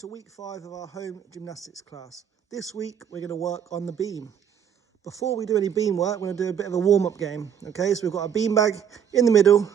to week 5 of our home gymnastics class. This week we're going to work on the beam. Before we do any beam work, we're going to do a bit of a warm-up game. Okay, so we've got a beam bag in the middle.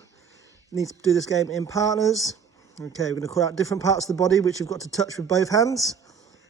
We need to do this game in partners. Okay, we're going to call out different parts of the body which you've got to touch with both hands.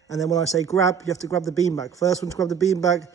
And then when I say grab, you have to grab the beam bag. First one to grab the beam bag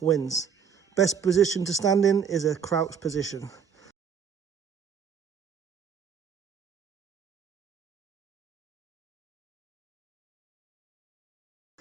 wins. Best position to stand in is a crouch position.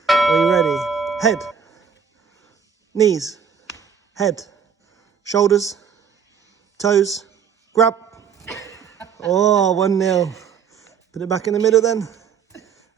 Are you ready? Head, knees, head, shoulders, toes, grab. Oh, 1-0. Put it back in the middle then.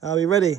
Are we ready?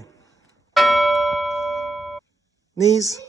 Knees,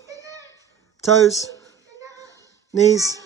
toes, knees,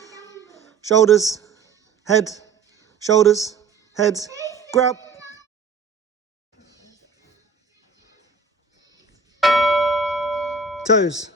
shoulders, head, shoulders, head, grab. Toes,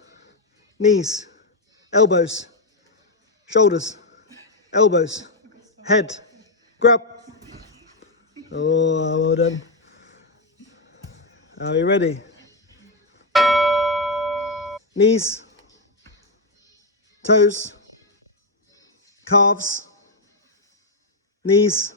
knees, elbows, shoulders, elbows, head, grab. Oh, well done. Are we ready? Knees, toes, calves, knees,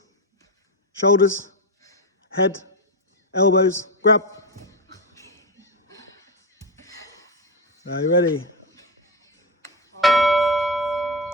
shoulders, head, elbows, grab. Are you ready?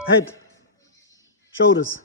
Head, shoulders,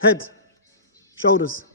head, shoulders,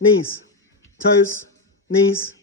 knees, toes, knees,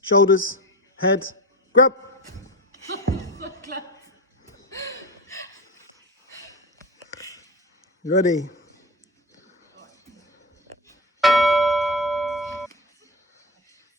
shoulders, head, grab. You ready?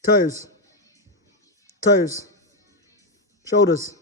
Toes, toes, shoulders,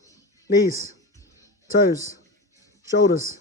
knees, toes, shoulders,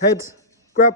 head, grab.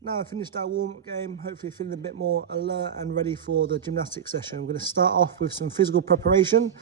Now I've finished our warm-up game, hopefully feeling a bit more alert and ready for the gymnastics session. We're going to start off with some physical preparation.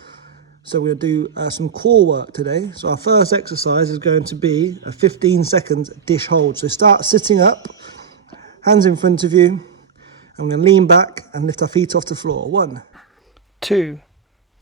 So we're going to do some core work today. So our first exercise is going to be a 15-second dish hold. So start sitting up, hands in front of you. I'm going to lean back and lift our feet off the floor. 1, 2,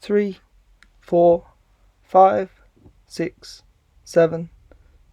3, 4, 5, 6, 7,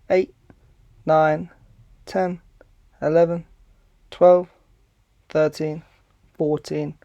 8, 9, 10, 11, 12, 13, 14,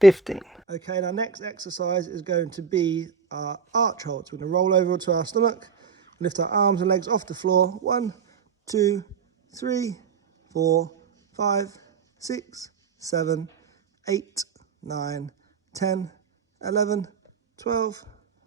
15. Okay, and our next exercise is going to be our arch holds. We're going to roll over to our stomach, lift our arms and legs off the floor. 1, 2, 3, 4, 5, 6, 7, 8, 9, 10, 11, 12,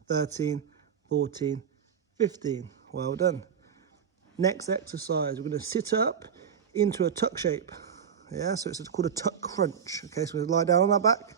13, 14, 15. Well done. Next exercise, we're going to sit up into a tuck shape. Yeah, so it's called a tuck crunch. Okay, so we'll lie down on our back,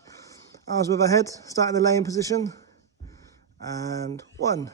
arms above our head, start in the laying position. And 1,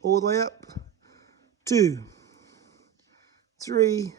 all the way up. 2, 3,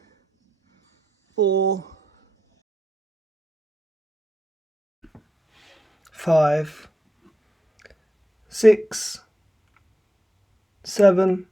4, 5, 6, 7,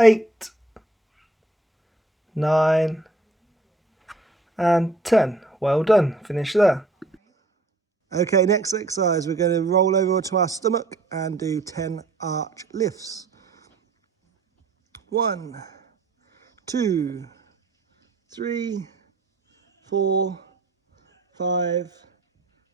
8, 9, and 10. Well done. Finish there. Okay, next exercise, we're going to roll over to our stomach and do 10 arch lifts. 1, 2, 3, 4, 5,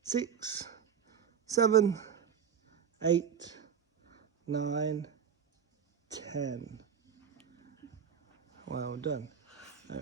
6, 7, 8, 9, 10. Well done.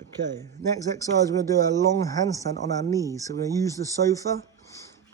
Okay, next exercise, we're going to do a long handstand on our knees. So we're going to use the sofa.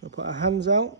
We'll put our hands out,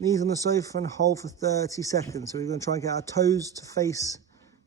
knees on the sofa and hold for 30 seconds. So we're going to try and get our toes to face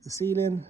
the ceiling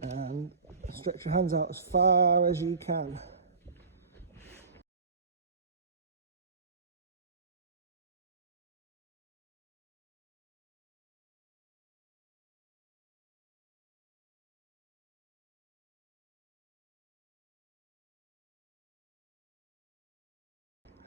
and stretch your hands out as far as you can.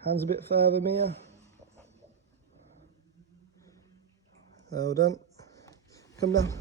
Hands a bit further, Mia. Well done. Come down.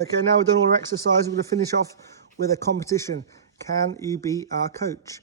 Okay, now we've done all our exercise. We're going to finish off with a competition. Can you be our coach?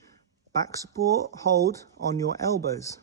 Back support, hold on your elbows.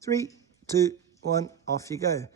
3, 2, 1, off you go.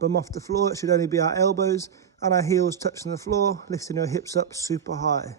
Bum off the floor, it should only be our elbows and our heels touching the floor, lifting your hips up super high.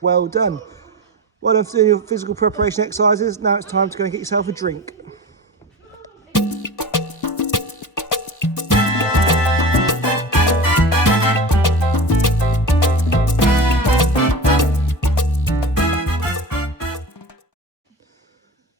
Well done. Well done for doing your physical preparation exercises. Now it's time to go and get yourself a drink.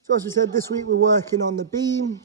So as we said, this week we're working on the beam.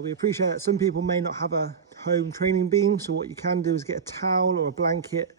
We appreciate that some people may not have a home training beam, so what you can do is get a towel or a blanket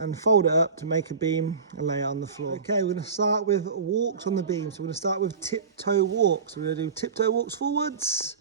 and fold it up to make a beam and lay it on the floor. Okay, we're going to start with walks on the beam. So we're going to start with tiptoe walks. So we're going to do tiptoe walks forwards,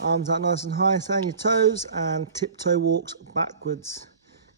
arms out nice and high, stay on your toes, and tiptoe walks backwards.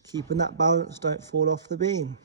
Keeping that balance, don't fall off the beam.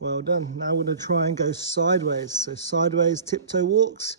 Well done. Now we're going to try and go sideways. So sideways tiptoe walks.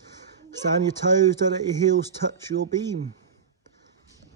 Stay on your toes, don't let your heels touch your beam.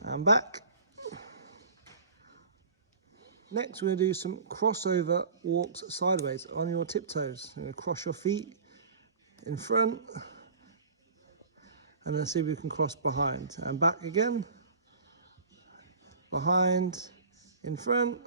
And back. Next, we're going to do some crossover walks sideways on your tiptoes. You're going to cross your feet in front, and then see if we can cross behind. And back again. Behind, in front.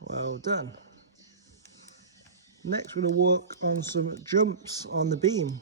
Well done. Next, we're going to work on some jumps on the beam.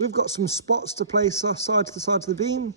We've got some spots to place side to the side of the beam.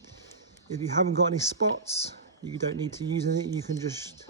If you haven't got any spots, you don't need to use anything. You can just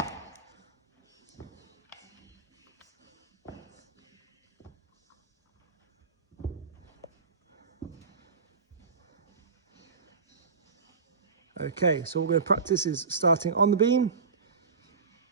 okay, so what we're going to practice is starting on the beam.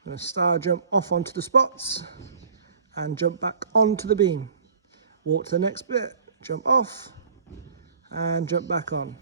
I'm going to star jump off onto the spots and jump back onto the beam. Walk to the next bit, jump off and jump back on.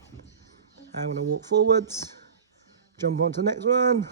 And I'm going to walk forwards, jump onto the next one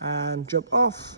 and jump off.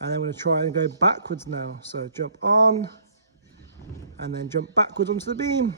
And then I'm going to try and go backwards now. So jump on and then jump backwards onto the beam,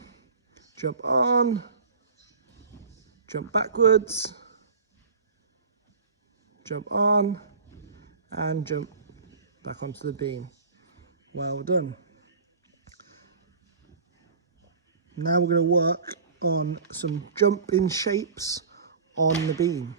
jump on, jump backwards, jump on, and jump back onto the beam. Well done. Now we're going to work on some jumping shapes on the beam.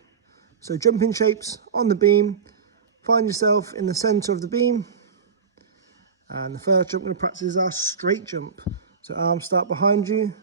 So jumping shapes on the beam, find yourself in the center of the beam. And the first jump we're going to practice is our straight jump. So arms start behind you,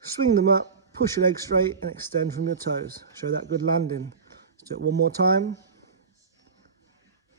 swing them up, push your legs straight and extend from your toes. Show that good landing. Let's do it one more time.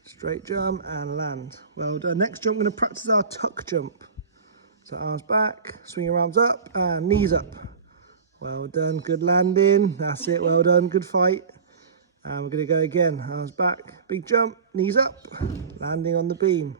Straight jump and land. Well done. Next jump, we're going to practice our tuck jump. So arms back, swing your arms up and knees up. Well done, good landing. That's it, well done, good fight. And we're going to go again. Arms back, big jump, knees up, landing on the beam.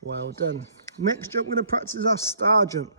Well done. Next jump, we're going to practice our star jump.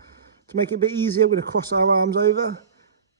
To make it a bit easier, we're going to cross our arms over.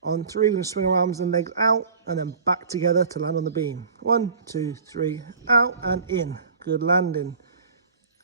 On 3, we're going to swing our arms and legs out and then back together to land on the beam. 1, 2, 3, out and in. Good landing.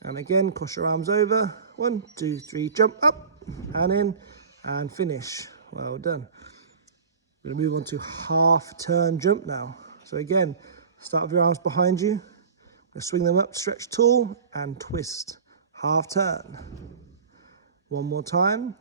And again, cross your arms over. 1, 2, 3, jump up and in and finish. Well done. We're going to move on to half turn jump now. So again, start with your arms behind you. Swing them up, stretch tall and twist. Half turn. One more time.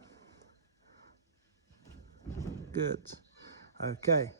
Good. Okay.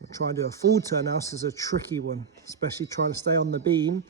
We'll try and do a full turn now. This is a tricky one, especially trying to stay on the beam.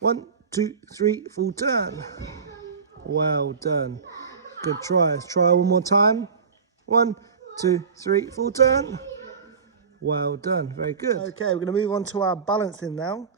1, 2, 3, full turn. Well done. Good try. Let's try one more time. 1, 2, 3, full turn. Well done. Very good. Okay, we're going to move on to our balancing now.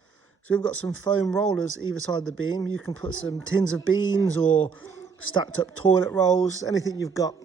So we've got some foam rollers either side of the beam. You can put some tins of beans or stacked up toilet rolls, anything you've got.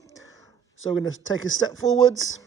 So we're going to take a step forwards,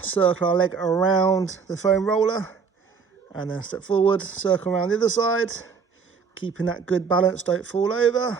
circle our leg around the foam roller, and then step forward, circle around the other side, keeping that good balance, don't fall over.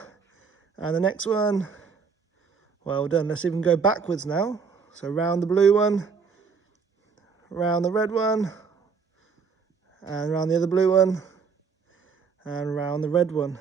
And the next one, well done. Let's even go backwards now. So round the blue one, round the red one, and around the other blue one, and around the red one.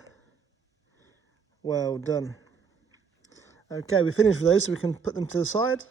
Well done. Okay, we finished with those, so we can put them to the side.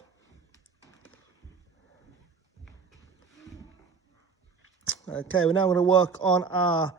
Okay, we're now going to work on our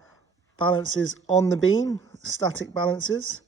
balances on the beam, static balances.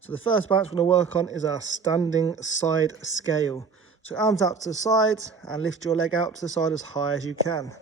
So the first balance we're going to work on is our standing side scale. So arms out to the side and lift your leg out to the side as high as you can.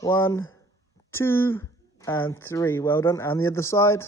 1, 2, and 3. Well done. And the other side.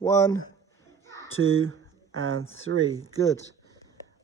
1, 2, and 3. Good.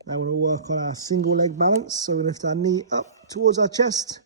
Now we're going to work on our single leg balance. So we lift our knee up towards our chest.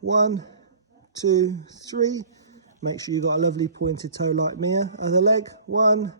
1, 2, 3. Make sure you've got a lovely pointed toe like me. Other leg. 1,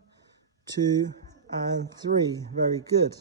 2, and 3. Very good.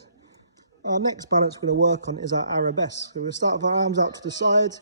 Our next balance we're going to work on is our arabesque. So we're going to start with our arms out to the side.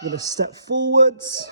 We're going to step forwards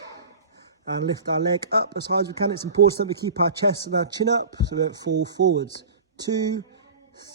and lift our leg up as high as we can. It's important that we keep our chest and our chin up so we don't fall forwards. 2,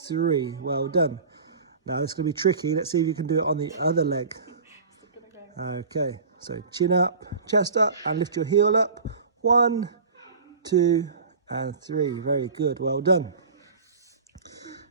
3. Well done. Now this is going to be tricky. Let's see if you can do it on the other leg. Okay, so chin up, chest up, and lift your heel up. 1, 2, and 3. Very good. Well done.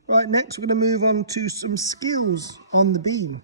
Right, next we're going to move on to some skills on the beam.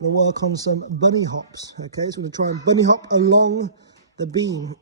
We're going to work on some bunny hops. Okay, so we're going to try and bunny hop along the beam.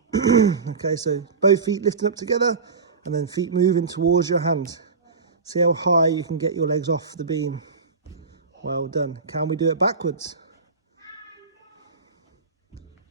Okay, so both feet lifting up together and then feet moving towards your hand. See how high you can get your legs off the beam. Well done. Can we do it backwards?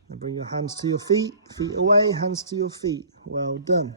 And bring your hands to your feet, feet away, hands to your feet. Well done.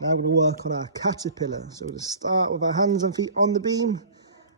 Now we're going to work on our caterpillar. So we're going to start with our hands and feet on the beam.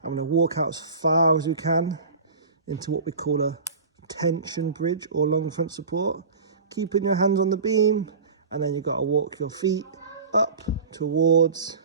I'm going to walk out as far as we can into what we call a tension bridge or long front support. Keeping your hands on the beam, and then you've got to walk your feet up towards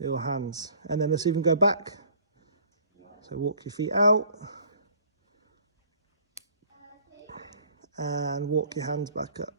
your hands. And then let's even go back. So walk your feet out. And walk your hands back up.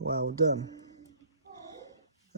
Well done.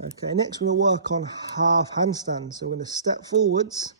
Okay, next we're going to work on half handstand. So we're going to step forwards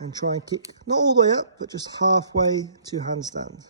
and try and kick, not all the way up, but just halfway to handstand.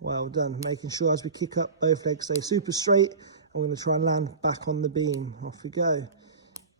Well done. Making sure as we kick up, both legs stay super straight. And we're going to try and land back on the beam. Off we go.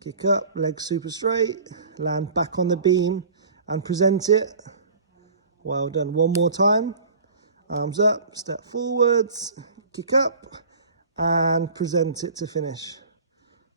Kick up, legs super straight, land back on the beam and present it. Well done. One more time. Arms up, step forwards, kick up, and present it to finish.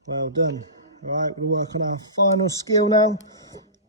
Well done. All right, we'll work on our final skill now.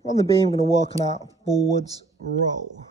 On the beam, we're going to work on our forwards roll.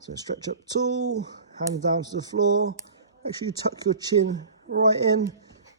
So stretch up tall, hands down to the floor. Make sure you tuck your chin right in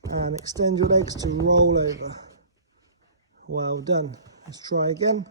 and extend your legs to roll over. Well done. Let's try again.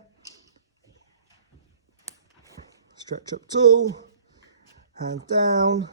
Stretch up tall. Hands down,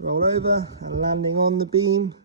roll over and landing on the beam.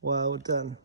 Well done.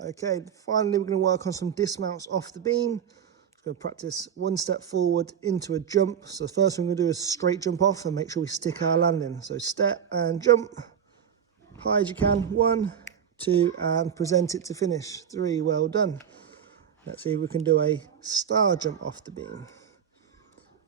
Okay, finally we're going to work on some dismounts off the beam. We're going to practice one step forward into a jump. So the first thing we're going to do is straight jump off and make sure we stick our landing. So step and jump, high as you can. 1, 2, and present it to finish. 3, well done. Let's see if we can do a star jump off the beam.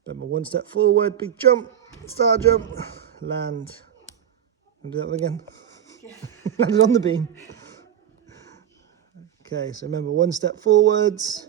Remember, one step forward, big jump, star jump, land. And do that one again. Yeah. Landed on the beam. Okay, so remember, one step forwards,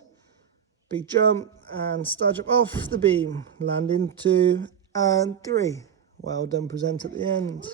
big jump, and star jump off the beam. Landing 2 and 3. Well done, present at the end.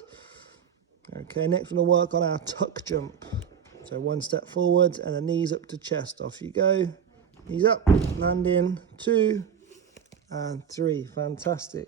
Okay, next we're going to work on our tuck jump. So one step forward and the knees up to chest. Off you go. Knees up, landing 2 and 3. Fantastic.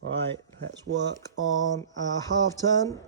Right, let's work on our half turn.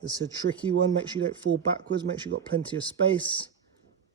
This is a tricky one. Make sure you don't fall backwards. Make sure you've got plenty of space.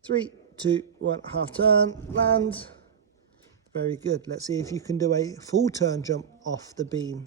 3, 2, 1, half turn, land. Very good. Let's see if you can do a full turn jump off the beam.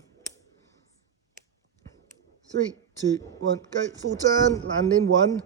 3, 2, 1, go, full turn, landing 1,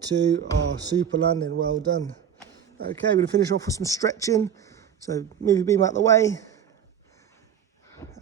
2, oh, super landing, well done. Okay, we're going to finish off with some stretching. So move your beam out the way.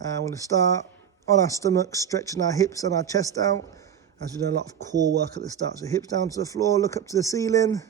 And we're going to start on our stomach, stretching our hips and our chest out, as we do a lot of core work at the start. So hips down to the floor, look up to the ceiling.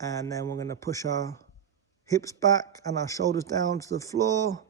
And then we're going to push our hips back and our shoulders down to the floor.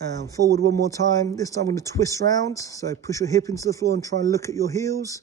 And forward one more time. This time I'm going to twist round. So push your hip into the floor and try and look at your heels.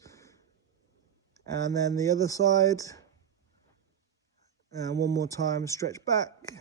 And then the other side. And one more time, stretch back.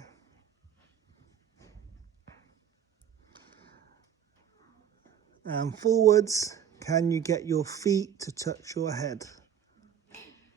And forwards. Can you get your feet to touch your head?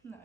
No.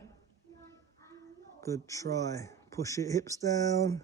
Good try. Push your hips down.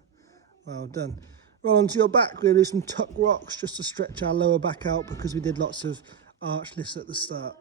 Well done. Roll onto your back. We're going to do some tuck rocks just to stretch our lower back out because we did lots of arch lifts at the start.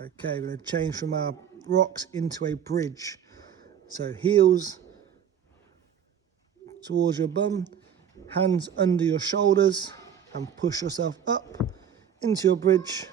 Okay, we're going to change from our rocks into a bridge. So heels towards your bum, hands under your shoulders, and push yourself up into your bridge.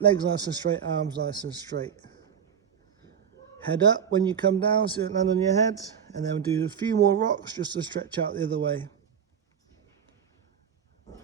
Legs nice and straight, arms nice and straight. Head up when you come down so you don't land on your head. And then we'll do a few more rocks just to stretch out the other way.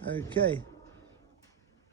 Okay.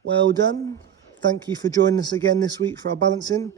Well done. Thank you for joining us again this week for our balancing.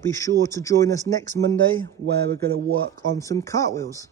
Be sure to join us next Monday where we're going to work on some cartwheels.